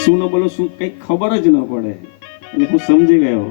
શું ન બોલો શું કંઈ ખબર જ ન પડે. એટલે હું સમજી ગયો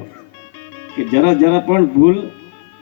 કે જરા જરા પણ ભૂલ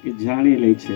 એ જાણી લે છે.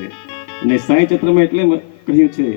અને સાંઈ ચત્રમાં એટલે કહ્યું છે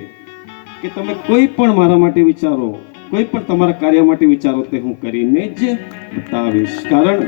કે તમે કોઈ પણ મારા માટે વિચારો, કોઈ પણ તમારા કાર્ય માટે વિચારો, તે હું કરીને જ બતાવીશ. કારણ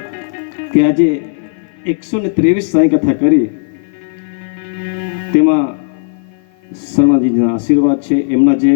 કે આજે 123 સાંઈ કથા કરી, તેમાં શરણાજીના આશીર્વાદ છે, એમના જે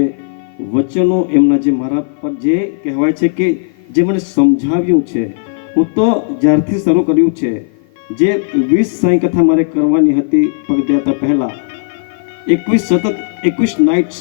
વચનો, એમના જે મારા પર જે કહેવાય છે કે જે મને સમજાવ્યું છે. હું તો જ્યારથી શરૂ કર્યું છે, જે 20 સાંઈ કથા મારે કરવાની હતી પગયાત્રા પહેલા, 21 સતત 21 નાઇટ્સ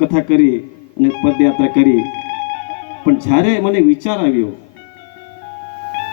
કથા કરી અને પદયાત્રા કરી. પણ જ્યારે મને વિચાર આવ્યો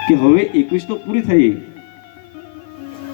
કે હવે 21 તો પૂરી થઈ,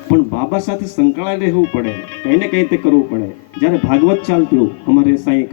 પણ બાબા સાથે સંકળાયેલ રહેવું પડે, કંઈ ને કંઈ તે કરવું પડે. જ્યારે ભાગવત ચાલતું અમારે સાંઈ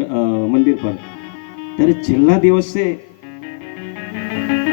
મંદિર પર, ત્યારે છેલ્લા દિવસે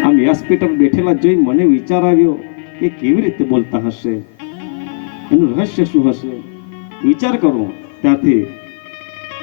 આમ વ્યાસપીઠ પર બેઠેલા જોઈ મને વિચાર આવ્યો કે કેવી રીતે બોલતા હશે, એનું રહસ્ય શું હશે. વિચાર કરું ત્યારથી,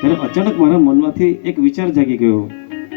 ત્યારે અચાનક મારા મનમાંથી એક વિચાર જાગી ગયો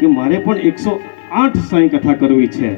કે મારે પણ 108 સાંઈ કથા કરવી છે.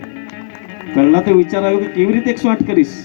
પહેલા તો વિચાર આવ્યો કે કેવી રીતે 108 કરીશ.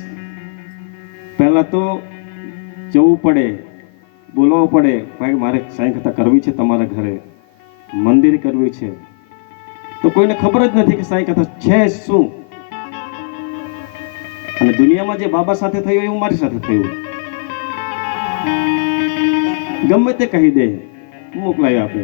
પહેલા તો જવું પડે, બોલાવવું પડે, ભાઈ મારે સાંઈ કથા કરવી છે, તમારા ઘરે મંદિર કરવી છે. તો કોઈને ખબર જ નથી કે સાંઈ કથા છે શું. અને દુનિયામાં જે બાબા સાથે થયું એવું મારી સાથે થયું. ગમે તે કહી દે, મોકલાવી આપે.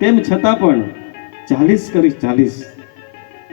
તેમ છતાં પણ 40 કરીશ, 40.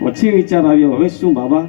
પછી વિચાર આવ્યો, હવે શું બાબા,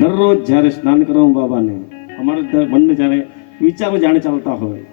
દરરોજ જ્યારે સ્નાન કરાવું બાબાને, અમારે બંને જ્યારે વિચારો જાણે ચાલતા હોય,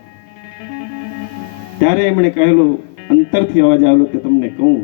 ત્યારે એમણે કહેલું, અંતરથી અવાજ આવેલો કે તમને કહું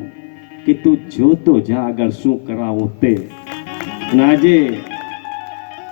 કે તું જોતો જા આગળ શું કરાવું તે. અને આજે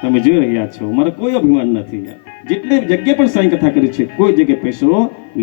તમે જોઈ રહ્યા છો, મારે કોઈ અભિમાન નથી. જેટલી જગ્યાએ પણ સાંઈ કથા કરી છે, કોઈ જગ્યાએ પૈસો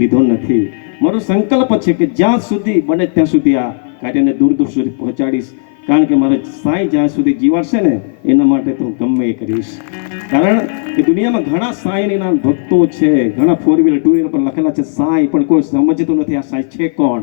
લીધો નથી. મારો સંકલ્પ છે કે જ્યાં સુધી બને ત્યાં સુધી આ કાર્યને દૂર દૂર સુધી પહોંચાડીશ. કારણ કે મારે સાંઈ જ્યાં સુધી જીવાડશે ને, એના માટે તો હું ગમે એ કરીશ. કારણ કે દુનિયામાં ઘણા સાંઈના ભક્તો છે, ઘણા 4 વ્હીલર 2 વ્હીલર પર લખેલા છે સાંઈ, પણ કોઈ સમજતું નથી આ સાંઈ છે કોણ.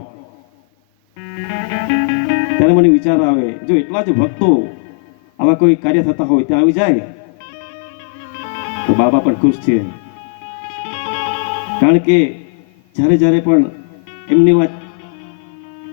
ત્યારે મને વિચાર આવે, જો એટલા જ ભક્તો આવા કોઈ કાર્ય થતા હોય ત્યાં આવી જાય તો બાબા પણ ખુશ છે. કારણ કે જ્યારે જ્યારે પણ એમની વાત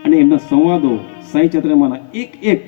અને એમના સંવાદો સાંઈ ચૈત્રમાં એક એક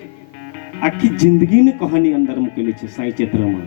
આખી જિંદગીની કહાની અંદર મૂકેલી છે સાંઈ ચૈત્રમાં,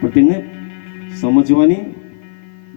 પણ તેને સમજવાની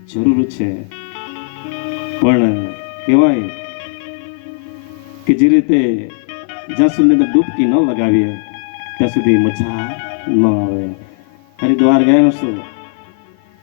જરૂર છે. પણ કહેવાય કે જે રીતે જ્યાં સુધી ડૂબકી ન લગાવીએ ત્યાં સુધી મજા ન આવે. હરિદ્વાર ગયા હશો,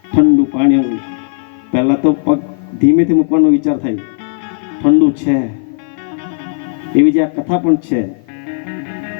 ઠંડુ પાણી, પહેલાં તો પગ ધીમેથી મૂકવાનો વિચાર થાય, ઠંડુ છે. એવી જે આ કથા પણ છે,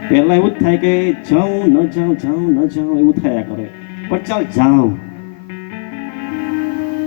પહેલા એવું જ થાય કે જાઉં ન જાઉં, જાઉં ન જાઉં, એવું થયા કરે, પણ ચાલ જાઉં.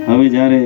હવે જ્યારે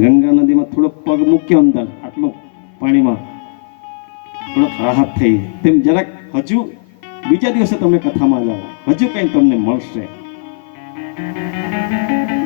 ગંગા નદીમાં થોડો પગ મૂક્યો અંદર, આટલો પાણીમાં થોડો રાહત થઈ, તેમ જરાક હજુ બીજા દિવસે તમે કથામાં જાઓ, હજુ કંઈ તમને મળશે.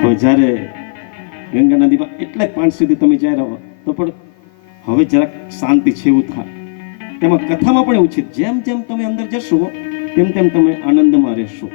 તો જ્યારે ગંગા નદીમાં એટલે પાંચ સુધી તમે જાય રહો તો પણ હવે જરાક શાંતિ છે એવું થાય. તેમાં કથામાં પણ એવું છે, જેમ જેમ તમે અંદર જશો તેમ તેમ તમે આનંદમાં રહેશો,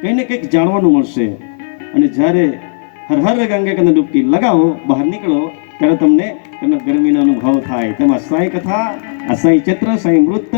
કંઈ ને કંઈક જાણવાનું મળશે. અને જ્યારે હર હર ગંગે કંદ ડૂબકી લગાવો, બહાર નીકળો, ત્યારે તમને તેનો ગરમીનો અનુભવ થાય. તેમાં સાંઈ કથા, આ સાંઈ ચૈત્ર, સાંઈ મૃત,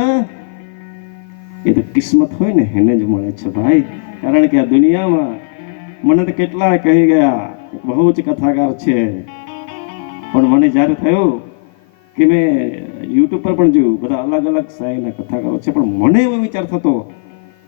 એ તો કિસ્મત હોય ને એને જ મળે છે ભાઈ. કારણ કે આ દુનિયામાં મને તો કેટલાય કહી ગયા બહુ જ કથાકાર છે, પણ મને જ્યારે થયું કે મેં યુટ્યુબ પર પણ જોયું, બધા અલગ અલગ સાંઈના કથાકારો છે, પણ મને એવો વિચાર થતો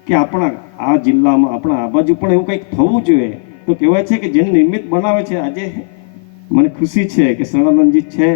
કે આપણા આ જિલ્લામાં, આપણા આ બાજુ પણ એવું કંઈક થવું જોઈએ. તો કહેવાય છે કે જેને નિમિત્ત બનાવે છે, આજે મને ખુશી છે કે શરણાનંદજી છે,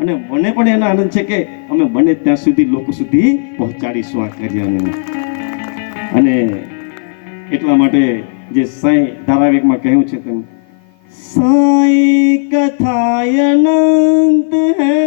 અને મને પણ એનો આનંદ છે કે અમે બને ત્યાં સુધી લોકો સુધી પહોંચાડીશું આ કાર્યને. અને એટલા માટે જે સાંઈ ધારાવાહિકમાં કહ્યું છે તેમ, સાંઈ કથાય અનંત હૈ,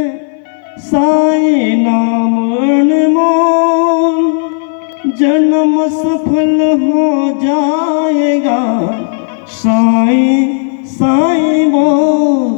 साईं नाम अनमोल, जन्म सफल हो जाएगा, साईं साईं बोल,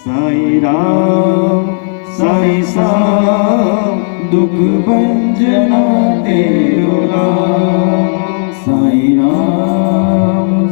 साईं राम साईं साम दुख भंजना तेरो नाम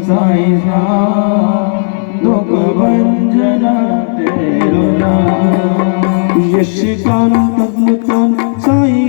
साईं राम दुख भंजना तेरो नाम यश गान पद्मतान साईं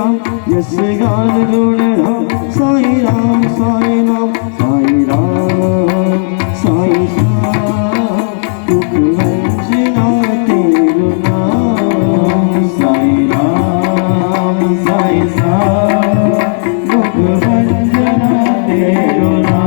राम यश गान गुण राम साईं राम साईं राम साईं राम साईं राम दुख भंजना तेरो नाम साईं राम दुख भंजना तेरो नाम।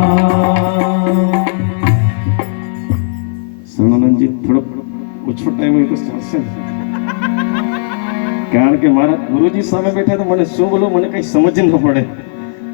સણાનંદજી થોડો ઓછો ટાઈમ હોય તો ચાલશે ને? કારણ કે મારા ગુરુજી સામે બેઠા તો મને શું બોલું મને કઈ સમજ ન પડે.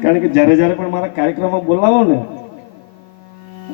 કારણ કે જ્યારે જ્યારે પણ મારા કાર્યક્રમમાં બોલાવો ને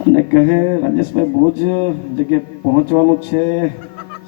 અને કહે રાજેશભાઈ બહુ જ જગ્યાએ પહોંચવાનું છે,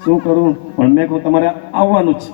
શું કરું? પણ મેં કહું તમારે આવવાનું છે.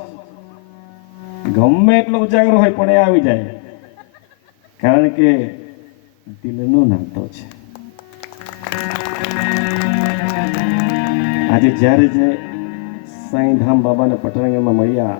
ગમે એટલો ઉજાગરો હોય પણ એ આવી જાય, કારણ કે દિલનો નાતો છે. આજે જ્યારે જે સાંઈ ધામ બાબાને પટરંગમાં મળ્યા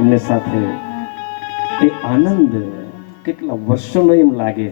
એમને સાથે એ આનંદ કેટલા વર્ષોનો એમ લાગે.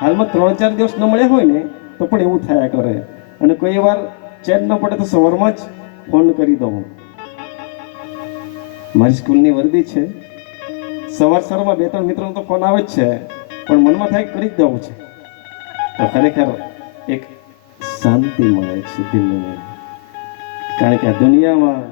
હાલમાં 3-4 દિવસ ન મળ્યા હોય ને તો પણ એવું થયા કરે. અને કોઈ વાર ચેન ન પડે તો સવારમાં જ ફોન કરી દઉં. મારી સ્કૂલની વર્દી છે, સવારમાં 2-3 મિત્રોનો તો ફોન આવે જ છે, પણ મનમાં થાય કરી જ દઉં છે. તો ખરેખર એક શાંતિ મળે છે દિલને. કારણ કે આ દુનિયામાં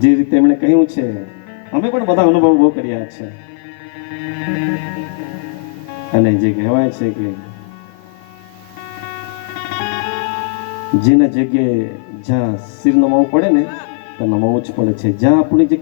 જે રીતે એમણે કહ્યું છે, અમે પણ બધા અનુભવ બહુ કર્યા છે. અને જે કહેવાય છે કે જેના જગ્યાએ જ્યાં શિર નમાવું પડે ને ત્યાં નમાવું જ પડે છે. જ્યાં આપણું જે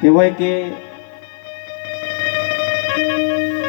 કહેવાય કે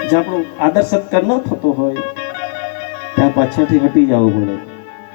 જ્યાં આપણો આદર સત્કાર ન થતો હોય ત્યાં પાછળથી હટી જવું પડે.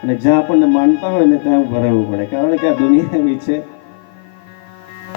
અને જ્યાં આપણને માનતા હોય ને ત્યાં ઉભા રહેવું પડે. કારણ કે આ દુનિયા એવી છે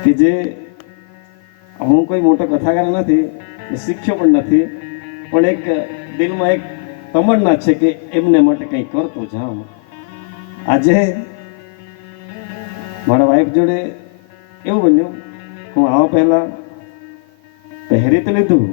કે જે હું કોઈ મોટો કથાકાર નથી, શીખ્યો પણ નથી, પણ એક દિલમાં એક તમન્ના છે કે એમને માટે કંઈ કરતો જાઉં. આજે મારા વાઈફ જોડે એવું બન્યું, હું આવા પહેલા પહેરી તો લીધું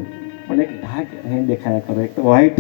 પણ એક ઢાક અહીં દેખાયા કરે. એક તો વ્હાઈટ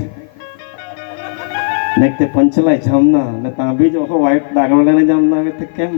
ને એક તે પંચલાય જામના ને ત્યાં બી જો વ્હાઈટ ડાગવાલાને જામના આવે તો કેમ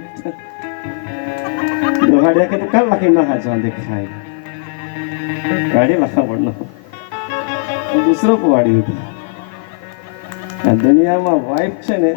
દોહાડ્યા કે તું કાલ લખી ના હાજવા દેખાય ગાડી લખા પડનો દૂસરો પવાડી હતું. આ દુનિયામાં વાઈફ છે ને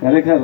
ખરેખર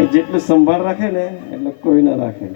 એ જેટલું સંભાળ રાખે ને એટલે કોઈ ના રાખે.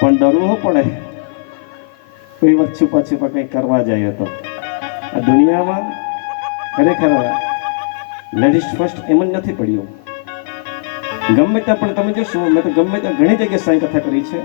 પણ ડરવું પડે કોઈ વાર છુપા છુપા કંઈ કરવા જાય તો. આ દુનિયામાં ખરેખર લેડીઝ ફર્સ્ટ એમ જ નથી પડ્યું. ગમે ત્યાં પણ તમે જોશો, મેં તો ગમે ત્યાં ઘણી જગ્યાએ સાંઈ કથા કરી છે,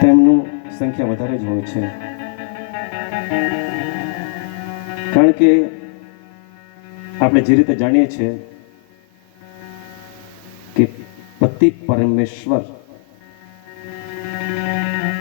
તેમનું સંખ્યા વધારે જ હોય છે. કારણ કે આપણે જે રીતે જાણીએ છીએ કે પતિ પરમેશ્વર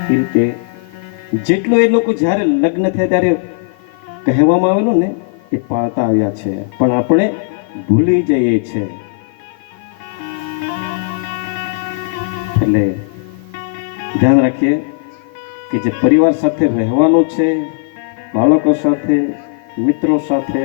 એ રીતે જેટલો એ લોકો જ્યારે લગ્ન થયા ત્યારે કહેવામાં આવેલું ને એ પાળતા આવ્યા છે, પણ આપણે ભૂલી જઈએ છીએ. એટલે ધ્યાન રાખીએ કે જે પરિવાર સાથે રહેવાનું છે, બાળકો સાથે, મિત્રો સાથે,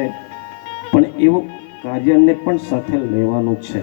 પણ એવું કાર્યને પણ સાથે લેવાનું છે.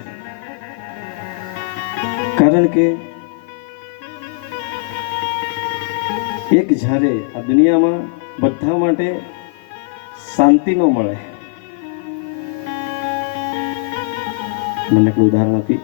કારણ કે એક જ્યારે આ દુનિયામાં બધા માટે શાંતિ ન મળે. મને કોઈ ઉદાહરણ આપી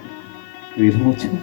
વિરમું છું.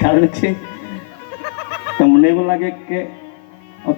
કારણ કે તમને એવું લાગે કે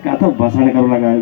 કાં તો ભાષણ કરવા લાગે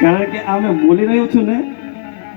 કારણ કે આ મેં બોલી રહ્યો છું ને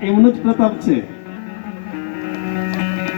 એમનો જ પ્રતાપ છે.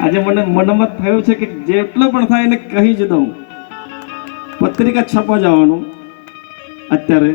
આજે મને મનમાં થયું છે કે જેટલો પણ થાય એને કહી જ દઉં. પત્રિકા છાપવા જવાનું અત્યારે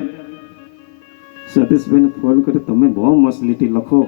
સતીશભાઈને ફોન કરી, તમે બહુ મસ્ત લીટી લખો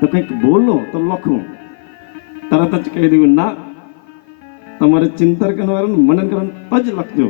તો કંઈક બોલો તો લખો. તરત જ કહી દીધું ના, તમારે ચિંતન કરવાનું મનન કરવાનું તો જ લખજો.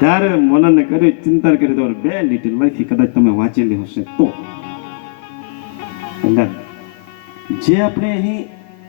ત્યારે મનને કર્યું, ચિંતન કરી દો, 2 લીટી લખી, કદાચ તમે વાંચેલી હશે તો. ના, જે આપણે અહીં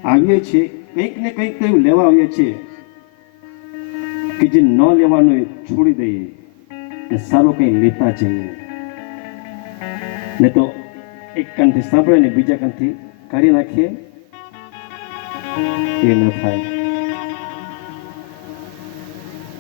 આવીએ છીએ કંઈક ને કંઈક તો એવું લેવા આવીએ છીએ કે જે ન લેવાનું એ છોડી દઈએ ને સારું કંઈ લેતા જઈએ, ને તો એક કાનથી સાંભળે ને બીજા કાનથી કાઢી નાખીએ એ ન થાય.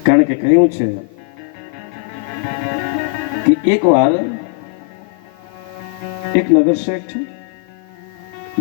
કારણ કે કહ્યું છે કે એકવાર એક નગર શેઠ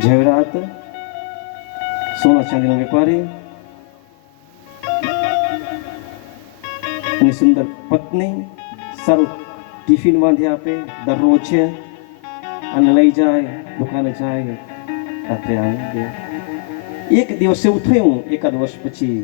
જહેરાત સોના ચાંદીનો વેપારી એની સુંદર પત્ની સારું ટિફિન બાંધી આપે દરરોજ છે અને લઈ જાય દુકાને જાય રાત્રે આવે. એક દિવસ એવું થયું, એકાદ વર્ષ પછી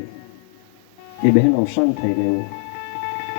એ બહેન અવસાન થઈ ગયું.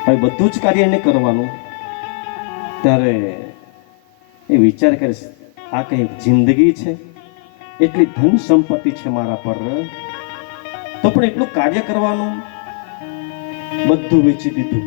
હવે બધું જ કાર્ય એને કરવાનું. ત્યારે એ વિચાર કરે આ કઈ જિંદગી છે, એટલી ધન સંપત્તિ છે મારા પર, તો પણ એટલું કાર્ય કરવાનું. બધું વેચી દીધું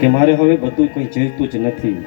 કે મારે હવે બધું કંઈ જોઈતું જ નથી.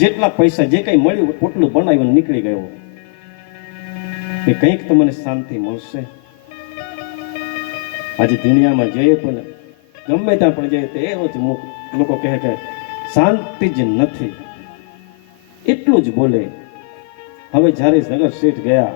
જેટલા પૈસા જે કંઈ મળ્યું પોટલું બનાવીને નીકળી ગયો કે કંઈક તો મને શાંતિ મળશે. આજે દુનિયામાં જઈએ પણ ગમે ત્યાં પણ જઈએ તો એવો જ લોકો કહે કે શાંતિ જ નથી, એટલું જ બોલે. હવે જ્યારે નગર શેઠ ગયા,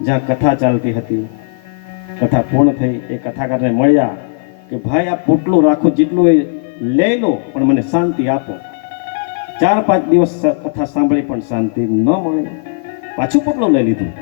જ્યાં કથા ચાલતી હતી, કથા પૂર્ણ થઈ, એ કથાકારને મળ્યા કે ભાઈ આ પોટલું રાખો, જેટલું એ લઈ લો પણ મને શાંતિ આપો. 4-5 દિવસ કથા સાંભળી પણ શાંતિ ન મળે, પાછું પોટલું લઈ લીધું.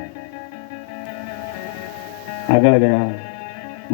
આગળ ગયા,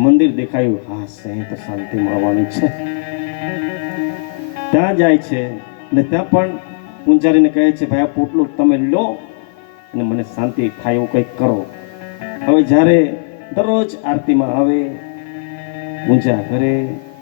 મંદિર દેખાયું, હા સહી તો શાંતિ મળવાની છે. ત્યાં જાય છે ને ત્યાં પણ પૂંજારીને કહે છે ભાઈ આ પોટલું તમે લો અને મને શાંતિ થાય એવું કંઈક કરો. હવે જ્યારે દરરોજ આરતીમાં આવે, પૂજા કરે,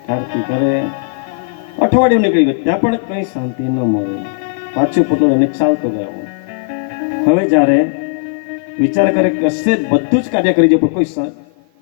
આરતી કરે, અઠવાડિયું નીકળી ગયું, ત્યાં પણ કંઈ શાંતિ ન મળે. પાછું પોટલું એને ચાલતો ગયો. હવે જ્યારે વિચાર કરે કે કશે બધું જ કાર્ય કરી જાય પણ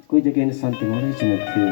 કોઈ જગ્યાએ એને શાંતિ મળે જ નથી.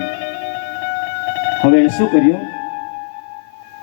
હવે એને શું કર્યું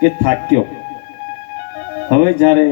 કે થાક્યો. હવે જ્યારે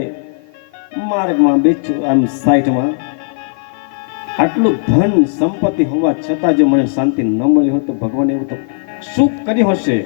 માર્ગમાં બેઠું આમ સાઈડમાં, આટલું ધન સંપત્તિ હોવા છતાં જો મને શાંતિ ન મળી હોય તો ભગવાન એવું તો શું કર્યું હશે.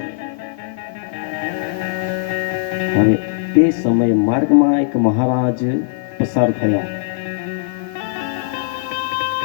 હવે તે સમયે માર્ગમાં એક મહારાજ પસાર થયા.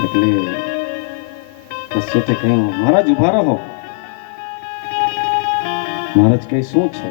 એટલે શેઠે કહ્યું મહારાજ ઉભા રહો. મહારાજ કહે શું છે?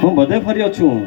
હું બધે ફર્યો છું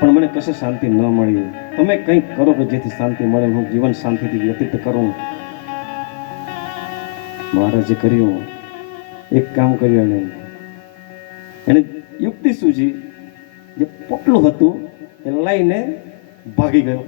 પણ મને કશે શાંતિ ન મળી. તમે કંઈક કરો કે જેથી શાંતિ મળે, હું જીવન શાંતિથી વ્યતીત કરું. મહારાજે કર્યું, એક કામ કર્યું. એને યુક્તિ સૂજી, જે પોટલું હતું એ લઈને ભાગી ગયો.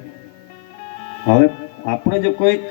હવે આપણે જો કોઈક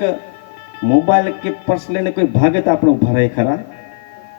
મોબાઈલ કે પર્સ લઈને કોઈ ભાગે તો આપણે ઉભા રહે ખરા?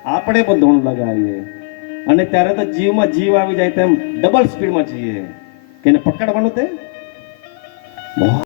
આપણે પણ ધોણ લગાવીએ અને ત્યારે તો જીવમાં જીવ આવી જાય તેમ ડબલ સ્પીડમાં જઈએ કે એને પકડવાનું તે